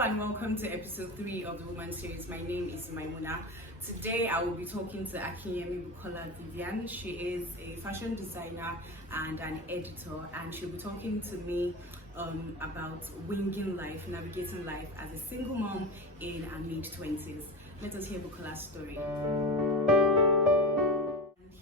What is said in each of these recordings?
and welcome to episode 3 of the Woman Series. My name is Maimuna. Today I will be talking to Akinyemi Bukola Vivian. She is a fashion designer and an editor, and she'll be talking to me about winging life, navigating life as a single mom in her mid-20s. Let us hear Bukola's story. And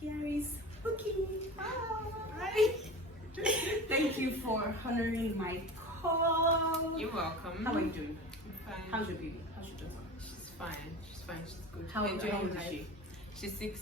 here is Buki. Hi. Thank you for honoring my call. You're welcome. How are you doing? I'm fine. How's your baby? How's your daughter? She's fine. She's fine. She's good. How old is she? She's 6.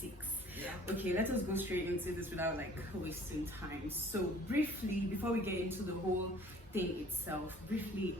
6. Yeah. Okay, let us go straight into this without wasting time. So briefly, before we get into the whole thing itself, briefly,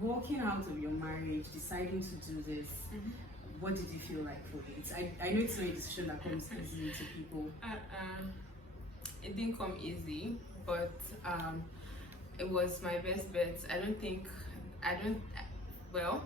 walking out of your marriage, deciding to do this, what did you feel like for it? I know it's not a decision that comes easy to people. It didn't come easy, but it was my best bet. Well,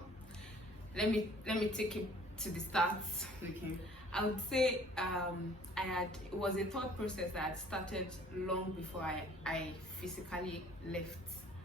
let me take it to the start. Okay. I would say it was a thought process that had started long before I physically left.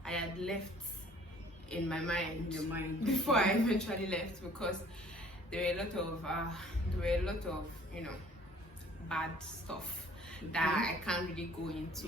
I had left in my mind. In your mind. Before I eventually left, because there were a lot of bad stuff that I can't really go into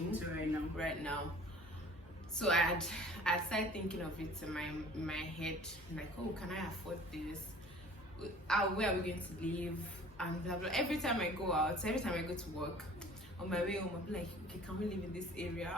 right now. So I started thinking of it in my head, like, oh, can I afford this? Where are we going to live? And blah blah. Every time I go out, every time I go to work, on my way home, I'll be like, okay, can we live in this area?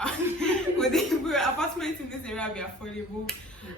Will apartments in this area be affordable?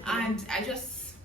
And I just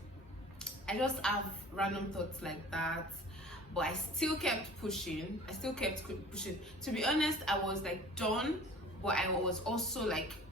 have random thoughts like that. But I still kept pushing. To be honest, I was done, but I was also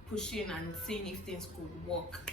pushing and seeing if things could work.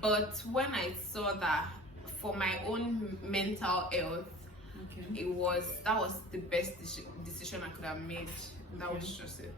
But when I saw that for my own mental health, that was the best decision I could have made. That was just it.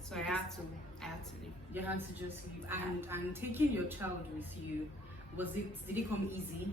So I had to leave. You had to just leave. And taking your child with you, did it come easy?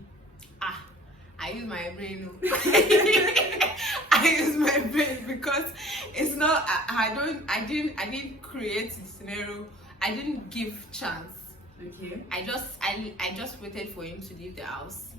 I use my brain. I use my brain because it's not. I didn't create the scenario. I didn't give chance. Okay. I just waited for him to leave the house.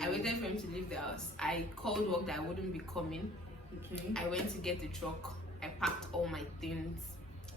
I waited for him to leave the house. I called work that I wouldn't be coming. Okay. I went to get the truck. I packed all my things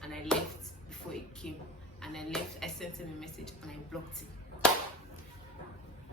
and I left before he came. And I sent him a message and I blocked him.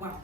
Wow.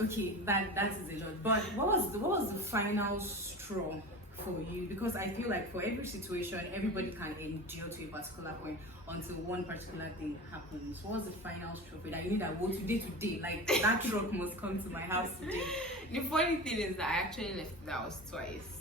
Okay, that is a lot. But what was the final straw for you? Because I feel like for every situation, everybody can endure to a particular point until one particular thing happens. What was the final straw for you that you need that today, that truck must come to my house today? The funny thing is that I actually left the house twice.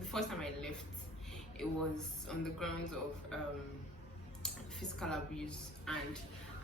The first time I left, it was on the grounds of physical abuse, and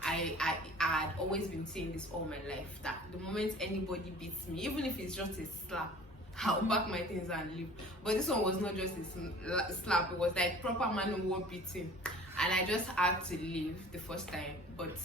I had always been saying this all my life, that the moment anybody beats me, even if it's just a slap, I'll pack my things and leave. But this one was not just a slap, it was proper man and war beating, and I just had to leave the first time. But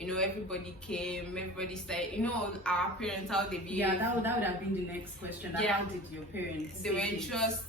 everybody came, everybody started, our parents, how they behave. Yeah, that would have been the next question. Yeah. How did your parents? They were just.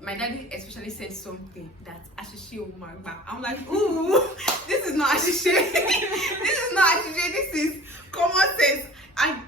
My daddy especially said something that Ashishe Omagba. I'm like, ooh, this is not Ashishe. This is not Ashishe. This is common sense. And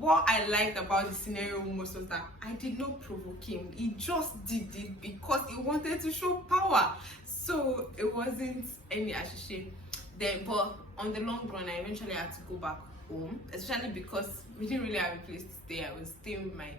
what I liked about the scenario most was that I did not provoke him. He just did it because he wanted to show power. So it wasn't any Ashishe. Then, but on the long run, I eventually had to go back home, especially because we didn't really have a place to stay. I was staying with my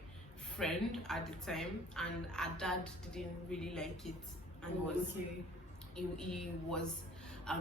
friend at the time, and our dad didn't really like it, and he was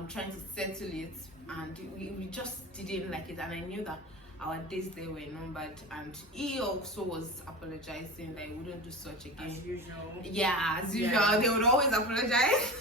trying to settle it, and we just didn't like it, and I knew that our days there were numbered, and he also was apologizing that he wouldn't do such again. As usual. Yeah, as usual. They would always apologize.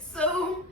So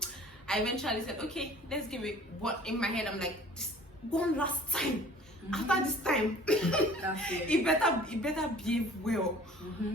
I eventually said, okay, let's give it one. In my head, I'm like, just one last time. After this time, he better behave well.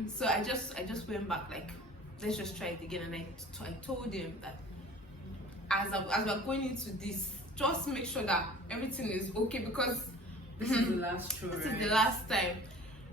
So I just went back, let's just try it again. And I told him that as we're going into this, just make sure that everything is okay, because this is the last show. This is the last time.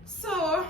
So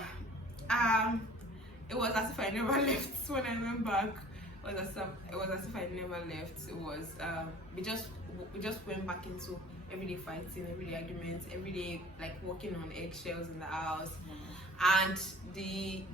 it was as if I never left. When I went back, it was as if I never left. It was we just went back into everyday fighting, everyday arguments, everyday like walking on eggshells in the house. And the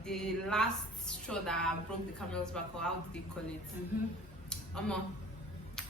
last straw that broke the camel's back, or how do they call it?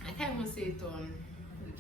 I can't even say it on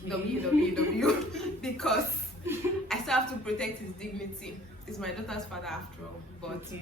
www because I still have to protect his dignity. He's my daughter's father after all, but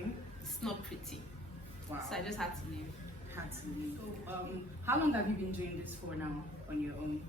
it's not pretty. Wow. So I just had to leave. So, how long have you been doing this for now on your own?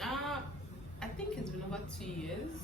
I think it's been over 2 years.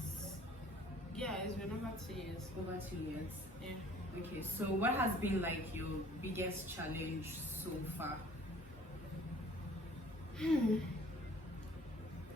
Yeah, it's been over 2 years. Over 2 years. Yeah. Okay. So what has been like your biggest challenge so far?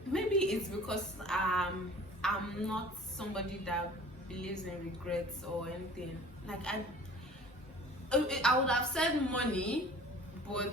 Maybe it's because I'm not somebody that believes in regrets or anything. Like I would have said money, but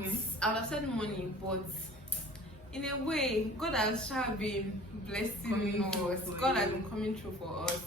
in a way, God has been blessing us. God has been coming through for us,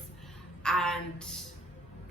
and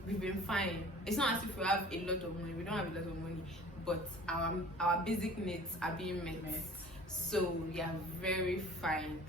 we've been fine. It's not as if we have a lot of money. We don't have a lot of money, but our basic needs are being met. So we are very fine.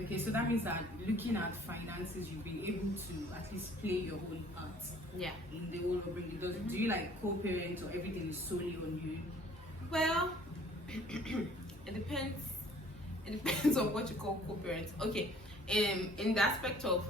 Okay, so that means that looking at finances, you've been able to at least play your own part. Yeah. In the whole upbringing. Do you like co-parent, or everything is solely on you? Well, it depends. It depends on what you call co-parent. Okay. In the aspect of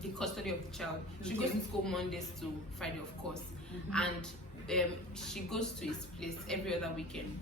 the custody of the child, she goes to school Mondays to Friday, of course, and she goes to his place every other weekend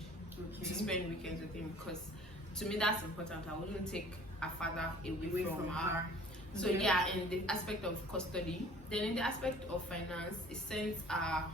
to spend weekends with him, because to me that's important. I wouldn't take a father away from her. So yeah, in the aspect of custody, then in the aspect of finance, it sends a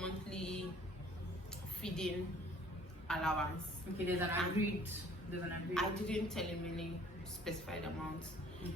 monthly feeding allowance. Okay, there's an agreed. I didn't tell him any specified amount.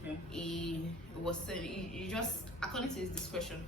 Okay. He was saying he just according to his discretion.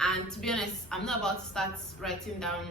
And to be honest, I'm not about to start writing down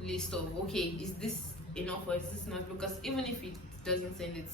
list of okay, is this enough or is this not? Because even if it doesn't send it,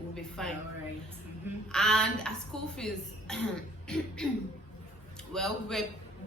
we'll be fine. All right. And as school fees, well,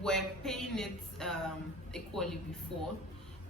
we're paying it equally before,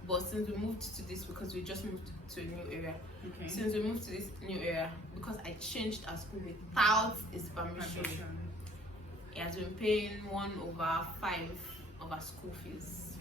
but since we moved to this, because we just moved to a new area, since we moved to this new area, because I changed our school without his permission, he has been paying 1/5 of our school fees.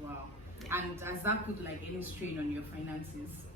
Wow. And has that put like any strain on your finances?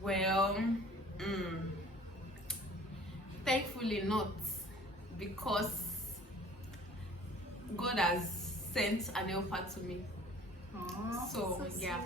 Well, thankfully not, because God has sent an helper to me. Aww, so yeah.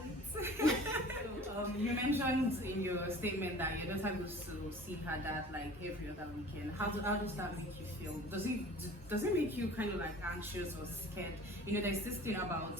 You mentioned in your statement that your daughter goes to see her dad like every other weekend. How does that make you feel? Does it make you kind of like anxious or scared? You know, there's this thing about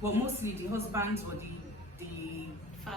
well, mostly the husbands or the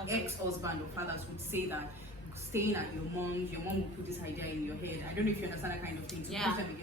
ex-husband or fathers would say that staying at your mom will put this idea in your head. I don't know if you understand that kind of thing.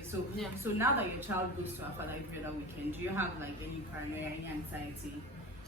So now that your child goes to her father every other weekend, do you have like any paranoia, any anxiety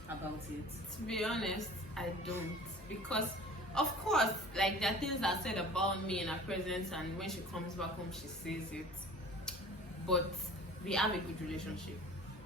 about it? To be honest, I don't, because of course, like there are things that are said about me in her presence, and when she comes back home she says it, but we have a good relationship,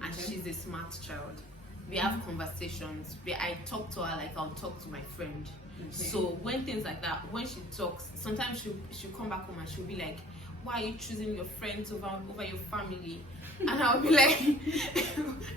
and she's a smart child. We have conversations where I talk to her like I'll talk to my friend. So when things like that, when she talks, sometimes she'll come back home and she'll be like, why are you choosing your friends over your family? And I'll be like,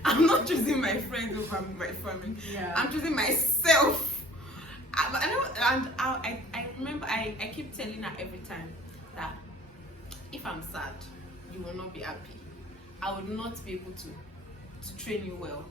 I'm not choosing my friends over my family. I'm choosing myself. I remember I keep telling her every time that if I'm sad, you will not be happy. I would not be able to train you well.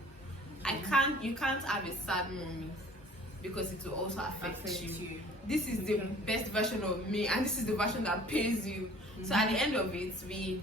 You can't have a sad mommy, because it will also affect you. This is the best version of me, and this is the version that pays you. So at the end of it, we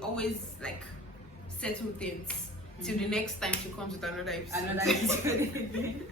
always like settle things till the next time she comes with another episode.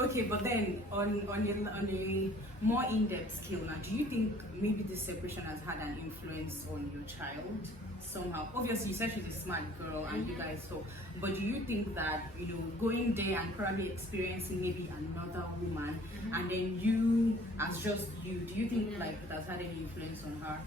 Okay, but then on a more in-depth scale now, do you think maybe this separation has had an influence on your child somehow? Obviously, you said she's a smart girl and you guys talk, but do you think that, you know, going there and probably experiencing maybe another woman and then you as just you, do you think like it has had any influence on her?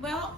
Well,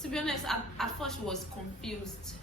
to be honest, at first she was confused,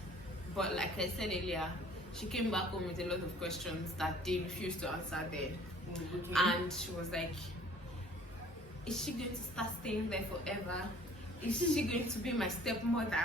but like I said earlier, she came back home with a lot of questions that they refused to answer there. Okay. And she was like, is she going to start staying there forever? Is she going to be my stepmother?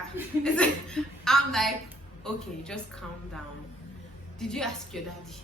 I'm like, okay, just calm down. Did you ask your daddy?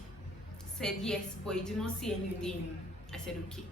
Said yes, but he did not see anything. I said, okay,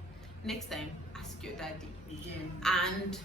next time ask your daddy. Again. And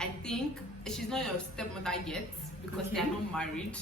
I think she's not your stepmother yet because they are not married,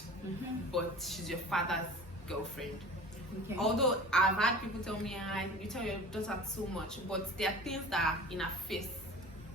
but she's your father's girlfriend. Okay. Although I've had people tell me, you tell your daughter too much, but there are things that are in her face,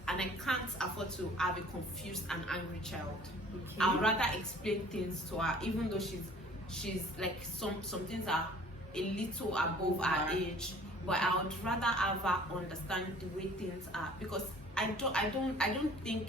and I can't afford to have a confused and angry child. Okay. I would rather explain things to her, even though she's like some things are a little above her age, but I would rather have her understand the way things are, because I don't think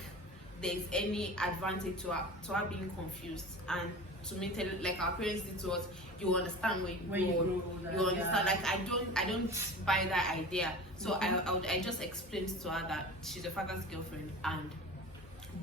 there's any advantage to her being confused. And to me, like our parents did to us, you understand when you grow older, you understand. Like I don't buy that idea. So I just explained to her that she's your father's girlfriend, and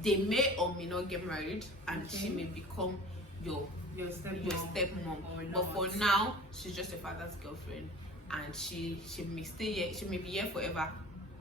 they may or may not get married, and she may become your stepmom. But for now, she's just your father's girlfriend, and she may stay here. She may be here forever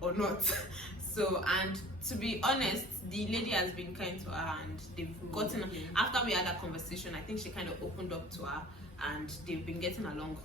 or not. So, and to be honest, the lady has been kind to her, and they've gotten, after we had that conversation, I think she kind of opened up to her, and they've been getting along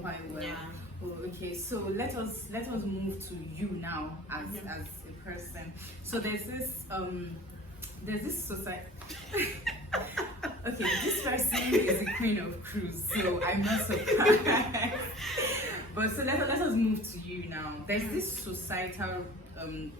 Quite well. Yeah. Oh, okay, so let us move to you now as a person. So there's this society. Okay, this person is the queen of cruise, so I'm not surprised. But so let us move to you now. There's this societal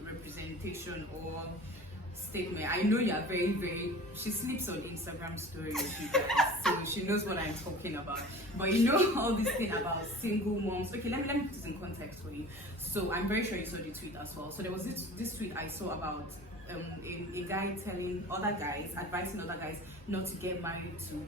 representation or stigma. I know you're very, very. She sleeps on Instagram stories, you guys, so she knows what I'm talking about. But you know all this thing about single moms. Okay, let me put this in context for you. So I'm very sure you saw the tweet as well. So there was this tweet I saw about a guy telling other guys, advising other guys not to get married to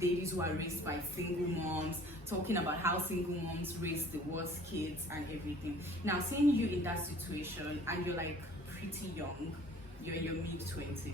ladies who are raised by single moms, talking about how single moms raise the worst kids and everything. Now, seeing you in that situation, and you're like pretty young, you're in your mid-20s,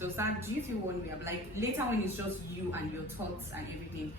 do you feel one way? Like later when it's just you and your thoughts and everything,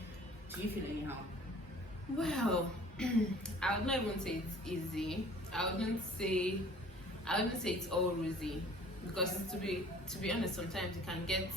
do you feel anyhow? Well, I would not even say it's easy. I wouldn't say it's all rosy, because to be honest, sometimes it can get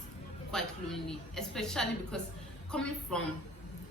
quite lonely, especially because coming from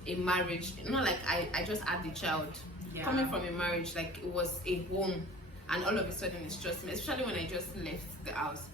a marriage, not like I just had the child. Yeah. Coming from a marriage, like it was a home, and all of a sudden it's just me, especially when I just left the house.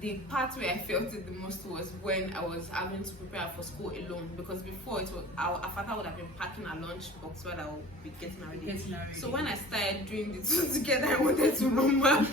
The part where I felt it the most was when I was having to prepare for school alone, because before it was our father would have been packing a lunch box while I would be getting ready. So when I started doing the two together, I wanted to run mad.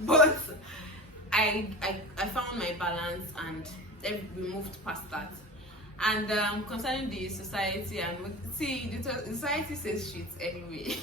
But I found my balance, and we moved past that. And concerning the society, and the society says shit anyway.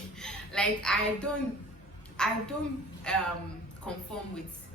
Like I don't conform with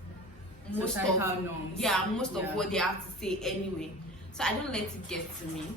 most of norms. Yeah, most of what they have to say anyway. So I don't let it get to me.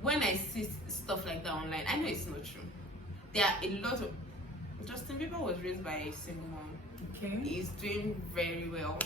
When I see stuff like that online, I know it's not true. There are a lot of Justin Bieber was raised by a single mom. Okay. He's doing very well,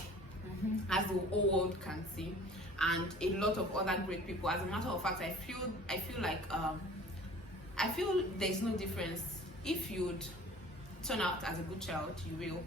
as the whole world can see, and a lot of other great people. As a matter of fact, I feel like there's no difference. If you'd turn out as a good child, you will.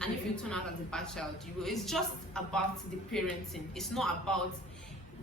And if you turn out as a bad child, you will. It's just about the parenting. It's not about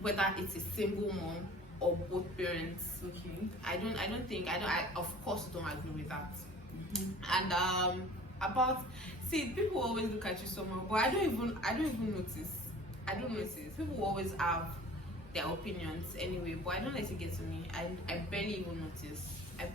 whether it's a single mom or both parents. Okay. I of course don't agree with that. And people always look at you somehow, but I don't even notice. I don't notice. People always have their opinions anyway, but I don't let it get to me. I barely even notice.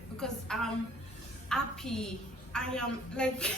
Because I'm happy. I am like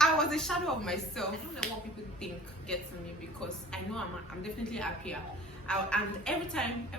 I was a shadow of myself. I don't know what people think gets to me, because I know I'm definitely happier. And every time I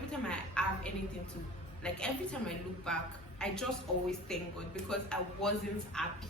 have anything to, like every time I look back, I just always thank God, because I wasn't happy.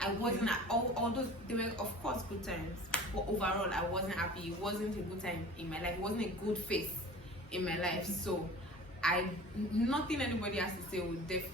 I wasn't, although there were of course good times, but overall I wasn't happy. It wasn't a good time in my life. It wasn't a good phase in my life. So nothing anybody has to say would get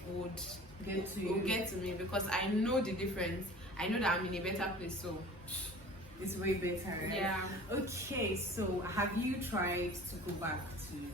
to me, because I know the difference. I know that I'm in a better place. So It's way better, right? Yeah. Okay, so have you tried to go back to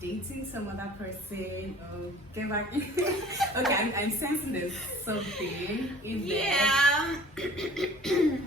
dating some other person or get back? Okay, I'm sensing there's something in there. Yeah.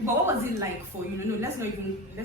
But what was it like for you? No, let's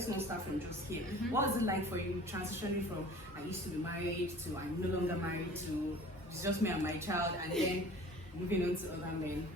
not start from just here. What was it like for you transitioning from I used to be married to I'm no longer married to it's just me and my child, and then moving on to other men?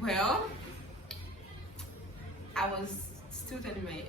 Well, I was still telling my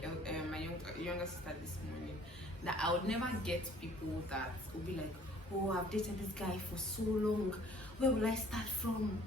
younger sister this morning that I would never get people that would be like, oh, I've dated this guy for so long. Where will I start from?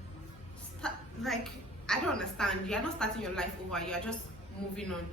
Like, I don't understand. You're not starting your life over. You're just moving on.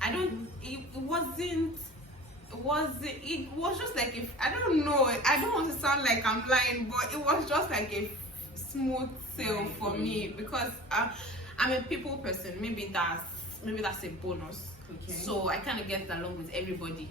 I don't. It was just like if I don't know. I don't want to sound like I'm lying, but it was just like a smooth sail for me because I'm a people person. Maybe that's a bonus. Okay. So I kind of get along with everybody.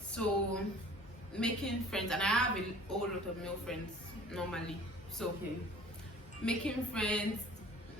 So making friends, and I have a whole lot of male friends normally. So Okay. making friends,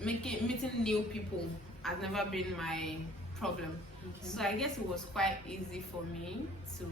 meeting new people has never been my problem. Okay. So I guess it was quite easy for me to,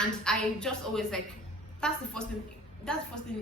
and I just always like that's the first thing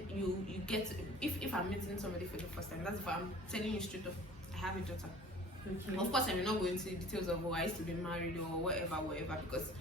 you get if I'm meeting somebody for the first time. That's if I'm telling you straight up, I have a daughter. Okay. Of course, I'm not going into the details of I used to be married or whatever, because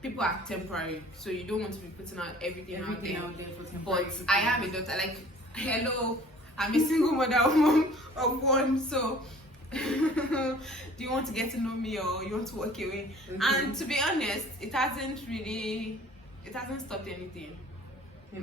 people are temporary, so you don't want to be putting out everything out there for temporary. but I have a daughter. Like, hello, I'm a single mother of mom of one. So, do you want to get to know me or you want to walk away? Okay. And to be honest, it hasn't stopped anything. It hasn't stopped anything.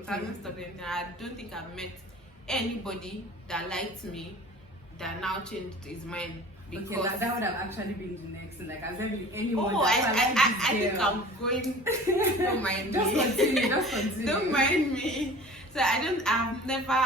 I don't think I've met anybody that liked me that now changed his mind. Because Okay, that would have actually been the next thing. Like, has there been anyone oh, that I think I'm going. Don't mind just me. continue. Don't mind me. So I've never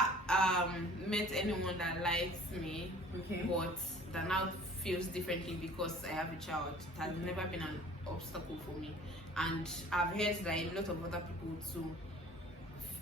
met anyone that likes me, Okay. but that now feels differently because I have a child. It has never been an obstacle for me, and I've heard that a lot of other people too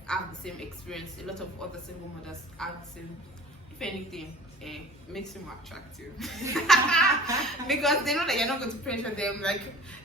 have the same experience. A lot of other single mothers have the same. If anything, makes you more attractive because they know that you're not going to pressure them. Like,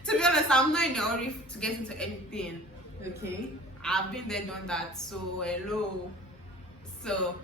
to be honest, I'm not in a hurry to get into anything. Okay. I've been there, done that. So hello. So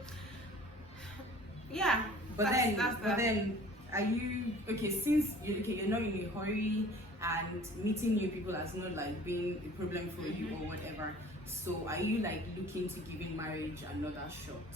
yeah. But then, are you okay? Since you're not in a hurry and meeting new people has not like been a problem for you or whatever. So are you like looking to giving marriage another shot?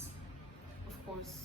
Of course.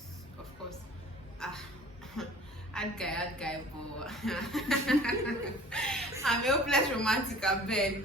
Hard guy, but I'm a hopeless romantic. I beg.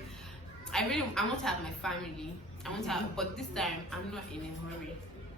I want to have my family. I want to have, but this time I'm not in a hurry.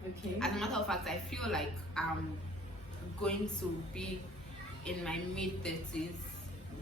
Okay. As a matter of fact, I feel like I'm going to be in my mid-30s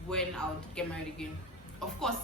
when I would get married again. Of course,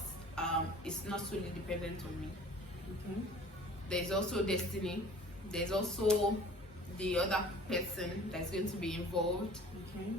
it's not solely dependent on me. Okay. There's also destiny. There's also the other person that's going to be involved. Okay.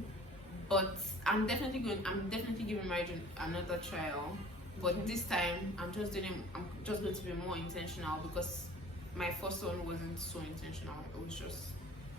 But I'm definitely giving marriage another trial. But this time I'm just going to be more intentional because my first one wasn't so intentional. It was just,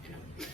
Okay.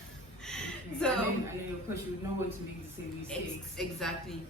So and then of course you would not want to make the same mistakes. exactly.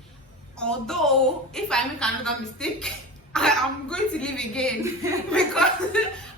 Although if I make another mistake, I'm going to leave again because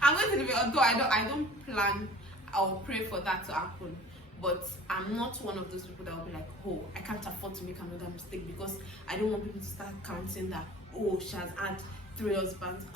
I'm going to leave. Although I don't plan. I'll pray for that to happen. But I'm not one of those people that will be like, oh, I can't afford to make another mistake because I don't want people to start counting that, oh, she has had 3 husbands.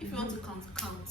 If you want to count,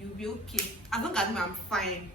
you'll be okay. As long as I'm fine,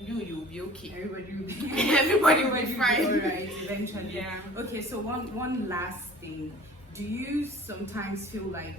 you'll be okay. Everybody will be fine. Alright, eventually. Yeah. Okay, so one last thing. Do you sometimes feel like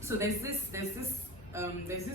so there's this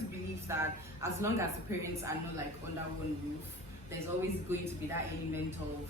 belief that as long as the parents are not like under one roof, there's always going to be that element of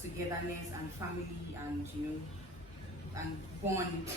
togetherness and family and and bond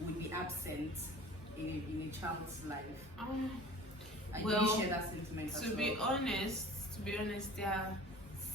would be absent in a child's life. And Well, you share that sentiment as to well? be honest, there are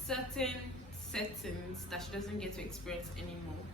certain settings that she doesn't get to experience anymore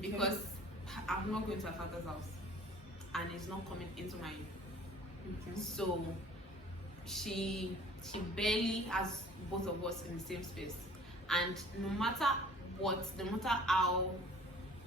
because I'm not going to her father's house and it's not coming into my. So she barely has both of us in the same space. and no matter what, no matter how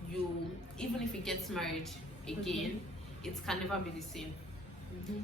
you, even if he gets married again, it can never be the same.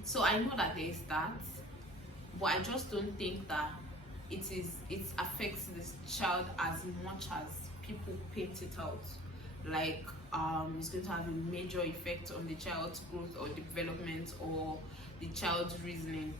So I know that there is that, but I just don't think that it affects this child as much as people paint it out. Like it's going to have a major effect on the child's growth or development or the child's reasoning,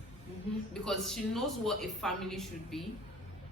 because she knows what a family should be.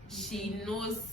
She knows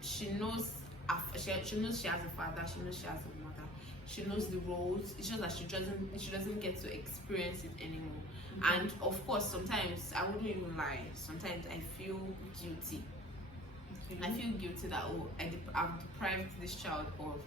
she knows she knows she has a father, she knows she has a mother, she knows the roles. It's just that she doesn't get to experience it anymore. And of course, sometimes I wouldn't even lie, sometimes I feel guilty. I feel guilty that I've deprived this child of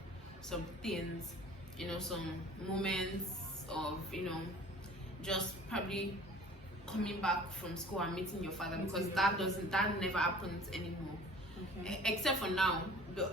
some things, some moments of, just probably coming back from school and meeting your father, because that never happens anymore. Except for now.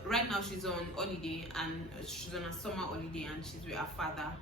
Right now she's on holiday, and she's on a summer holiday, and she's with her father.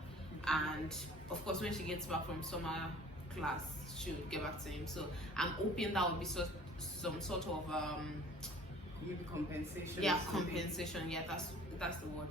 And of course, when she gets back from summer class, she'll get back to him. So I'm hoping that will be some sort of maybe compensation. Yeah, compensation. Yeah, that's the word.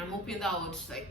I'm hoping that would like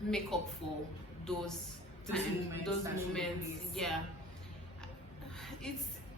make up for those moments. Yeah.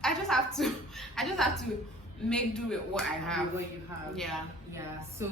I just have to make do with what I have. What you have. Yeah. Yeah. So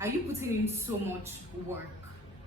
are you putting in so much work?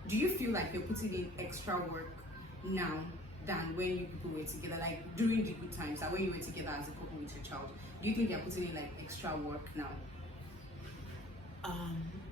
Do you feel like you're putting in extra work now than when you people were together, like during the good times, and when you were together as a couple with your child? Do you think you're putting in like extra work now?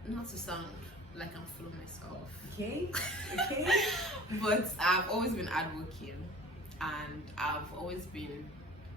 Not to sound like I'm full of myself. Okay. But I've always been hardworking, and I've always been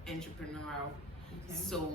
entrepreneurial. So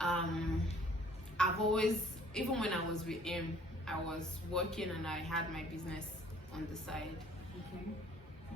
I've always, even when I was with him, I was working and I had my business on the side.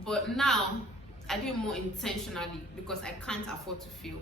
But now I do it more intentionally because I can't afford to fail.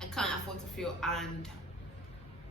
I can't afford to fail, and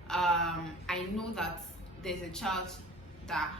I know that there's a child that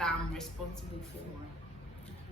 I'm responsible for.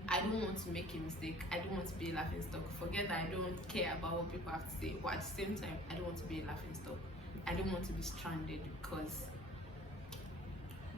I don't want to make a mistake. I don't want to be a laughing stock. Forget that I don't care about what people have to say, but at the same time, I don't want to be a laughing stock. I don't want to be stranded, because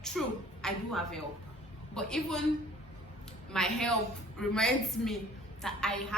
true, I do have help, but even my help reminds me that I've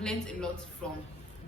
learned a lot from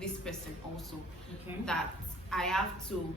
this person also. That I have to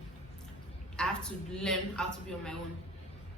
learn how to be on my own.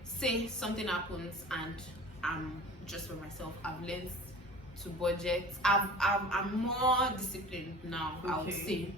Say something happens and I'm just for myself, I've learned to budget. I'm more disciplined now, I would say.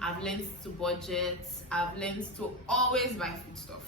I've learned to budget. I've learned to always buy food stuff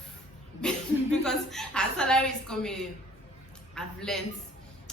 because her salary is coming in. I've learned.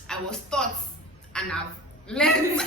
I was taught, and I've learned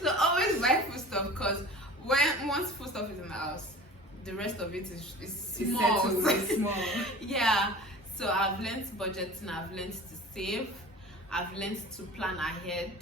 to always buy food stuff, because once food stuff is in the house, the rest of it is small. It's small. Yeah. So I've learned budgeting. I've learned to save. I've learned to plan ahead.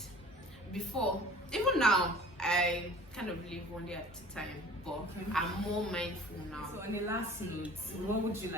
Before, even now, I kind of live one day at a time, but I'm more mindful now. So on the last note, what would you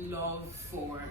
love for,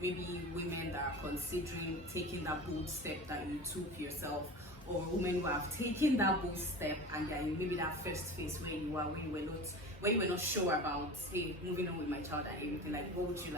maybe women that are considering taking that bold step that you took yourself, or women who have taken that bold step and they're in maybe that first phase where you are, where you were not sure about, hey, moving on with my child and everything, what would you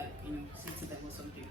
say to them or something?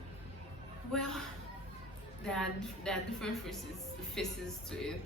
Well, there are different faces to it.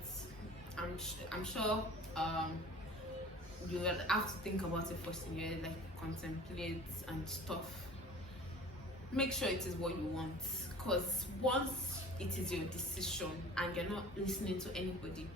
I'm sure you will have to think about it first in your head, contemplate and stuff. Make sure it is what you want, because once it is your decision and you're not listening to anybody,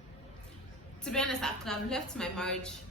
to be honest, I could have left my marriage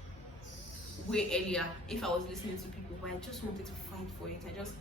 way earlier if I was listening to people, but I just wanted to fight for it. I just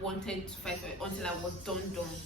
wanted to fight for it until I was done.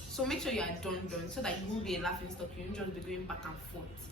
So make sure you are done, so that you won't be a laughing stock. You won't just be going back and forth.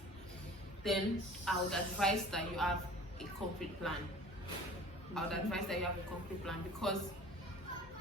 Then I would advise that you have a concrete plan. Because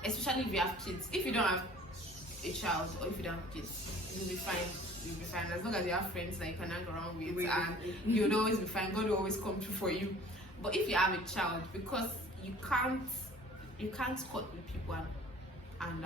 especially if you have kids. If you don't have a child, or if you don't have kids, you'll be fine. As long as you have friends that you can hang around with, and you'll always be fine. God will always come through for you. But if you have a child, because you can't cut with people and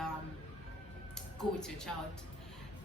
go with your child.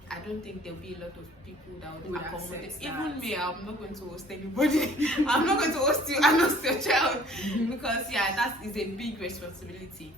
I don't think there'll be a lot of people that would Would accommodate. accept Even that. me, I'm not going to host anybody. I'm not going to host you and host your child because that is a big responsibility.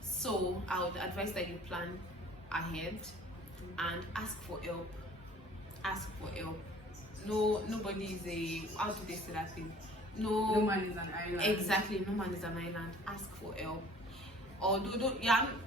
So I would advise that you plan ahead and ask for help. Ask for help. No, nobody is a, how do they say that thing? No man is an island. Exactly, no man is an island. Ask for help. Or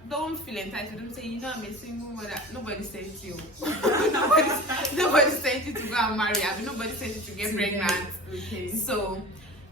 don't feel entitled. Don't say, you know, I'm a single mother. Nobody sent you. nobody sent you to go and marry. I mean, nobody sent you to get pregnant. Okay. So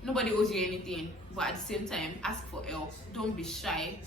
nobody owes you anything. But at the same time, ask for help. Don't be shy.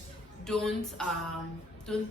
Don't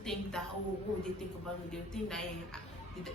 think that, oh, what would they think about me? They'll think that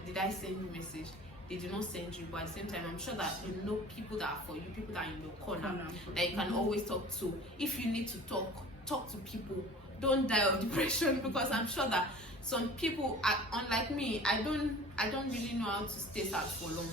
did I send you a message? They do not send you, but at the same time, I'm sure that you know people that are for you, people that are in your corner, that you can always talk to. If you need to talk to people. Don't die of depression, because I'm sure that some people, unlike me, I don't really know how to stay sad for long.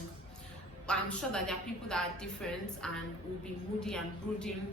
But I'm sure that there are people that are different and will be moody and brooding,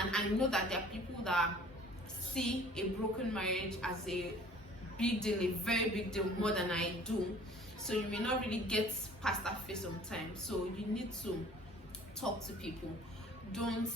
and I know that there are people that see a broken marriage as a big deal, a very big deal, more than I do. So you may not really get past that phase sometimes. So you need to talk to people. Don't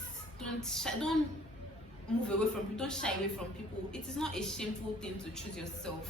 move away from people. Don't shy away from people. It is not a shameful thing to choose yourself.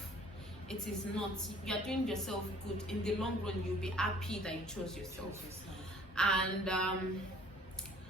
It is not. You are doing yourself good. In the long run, you'll be happy that you chose yourself. And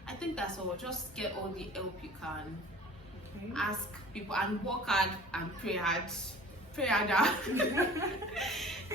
I think that's all. Just get all the help you can. Okay. Ask people and work hard and pray hard. Pray harder.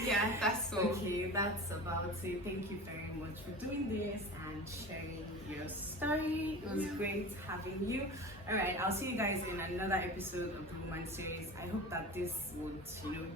Yeah, that's all. Okay, that's about it. Thank you very much for doing this and sharing your story. It was great having you. Alright, I'll see you guys in another episode of the Woman Series. I hope that this would,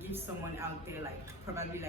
give someone out there probably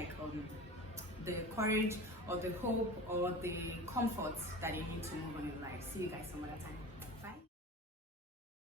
the courage or the hope or the comfort that you need to move on in life. See you guys some other time.